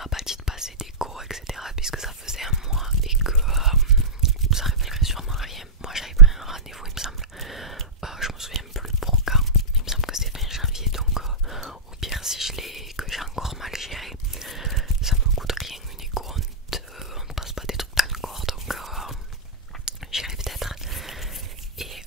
m'a pas dit de passer d'écho, etc. puisque ça faisait un mois et que ça révélerait sûrement rien. Moi j'avais pris un rendez-vous il me semble, je me souviens plus pour quand, il me semble que c'est fin janvier, donc au pire si je l'ai, que j'ai encore mal géré, ça me coûte rien une écho, on ne passe pas des trucs dans le corps, donc j'irai peut-être. Et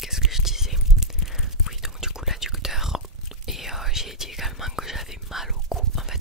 qu'est-ce que je disais? Oui, donc du coup l'adducteur, et j'ai dit également que j'avais mal au cou. En fait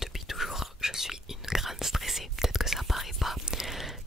depuis toujours je suis une grande stressée, peut-être que ça paraît pas,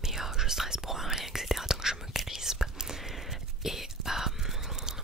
mais je stresse pour un rien, etc. donc je me crispe. Et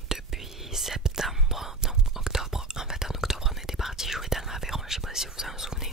depuis septembre, non octobre, en fait en octobre on était parti jouer dans l'Aveyron, je sais pas si vous en souvenez,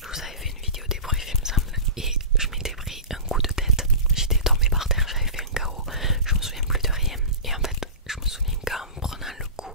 je vous avais fait une vidéo débrief il me semble, et je m'étais pris un coup de tête, j'étais tombée par terre, j'avais fait un KO, je me souviens plus de rien, et en fait je me souviens qu'en prenant le coup,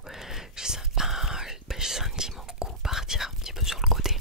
j'ai senti mon cou partir un petit peu sur le côté,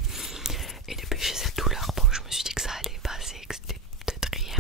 et depuis j'ai cette douleur, bon je me suis dit que ça allait passer, que c'était peut-être rien,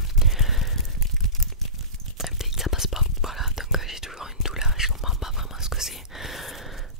peut-être ça passe pas, voilà, donc j'ai toujours une douleur et je comprends pas vraiment ce que c'est,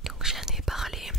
donc j'en ai parlé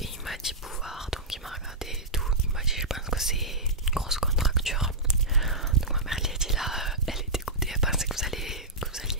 et il m'a dit pouvoir, donc il m'a regardé et tout, il m'a dit je pense que c'est une grosse contracture, donc ma mère lui a dit là, elle est dégoûtée, elle pensait que vous alliez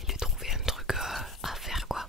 lui trouver un truc à faire quoi.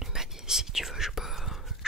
Il m'a dit si tu veux je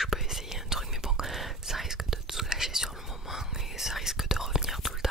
peux essayer un truc, mais bon ça risque de te soulager sur le moment et ça risque de revenir tout le temps.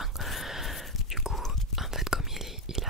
Du coup en fait comme il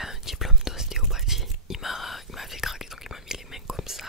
a un diplôme d'ostéopathie, il m'a fait craquer, donc il m'a mis les mains comme ça,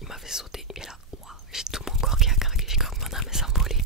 il m'a fait sauter et là waouh, j'ai tout mon corps qui a craqué, j'ai comme mon âme s'envoler.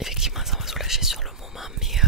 Effectivement ça m'a soulagé sur le moment, mais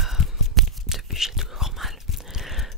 depuis j'ai toujours mal.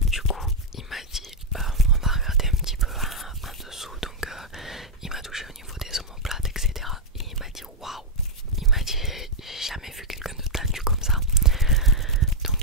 Du coup il m'a dit on va regarder un petit peu en dessous, donc il m'a touché au niveau des omoplates, etc. et il m'a dit waouh, il m'a dit j'ai jamais vu quelqu'un de tendu comme ça. Donc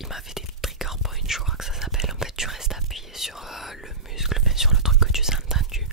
il m'a fait des trigger points, je crois que ça s'appelle, en fait tu restes appuyé sur le muscle, enfin, sur le truc que tu sens tendu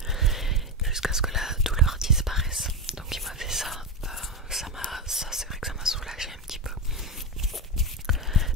jusqu'à ce que la douleur disparaisse. Donc il m'a fait ça, ça c'est vrai que ça m'a soulagé un petit peu,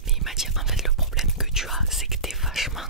mais il m'a dit en fait le problème que tu as c'est que t'es vachement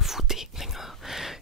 voûté,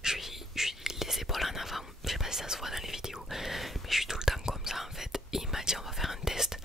je suis les épaules en avant, je sais pas si ça se voit dans les vidéos, mais je suis tout le temps comme ça en fait, et il m'a dit on va faire un test,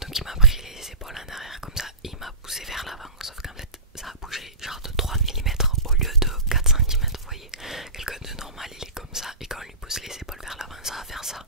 donc il m'a pris les épaules en arrière comme ça et il m'a poussé vers l'avant, sauf qu'en fait ça a bougé genre de 3 mm au lieu de 4 cm, vous voyez, quelqu'un de normal il est comme ça et quand on lui pousse les épaules vers l'avant ça va faire ça,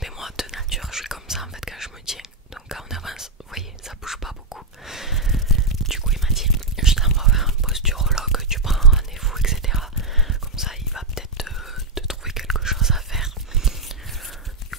mais moi de nature je suis comme ça en fait quand je me tiens, donc quand on avance vous voyez ça bouge pas beaucoup. Du coup il m'a dit je t'envoie vers un posturologue, tu prends un rendez-vous, etc. comme ça il va peut-être te trouver quelque chose à faire. Du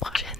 prochaine.